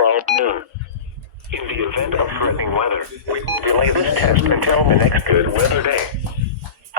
12 noon. In the event of threatening weather, we delay this test until the next good weather day.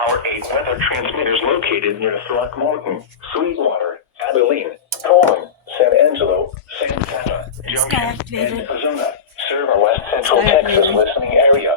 Our 8 weather transmitters located near Throckmorton, Sweetwater, Abilene, Coleman, San Angelo, Santana, Junction, and Arizona serve our west central Texas listening area.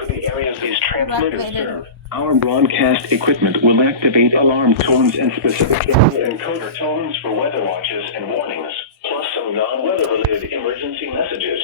For the areas these transmitters serve, our broadcast equipment will activate alarm tones and specific encoder tones for weather watches and warnings, plus some non-weather related emergency messages.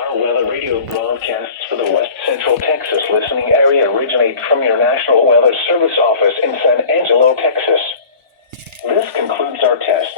Our weather radio broadcasts for the west central Texas listening area originate from your National Weather Service office in San Angelo, Texas. This concludes our test.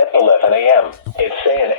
At 11 a.m., it's San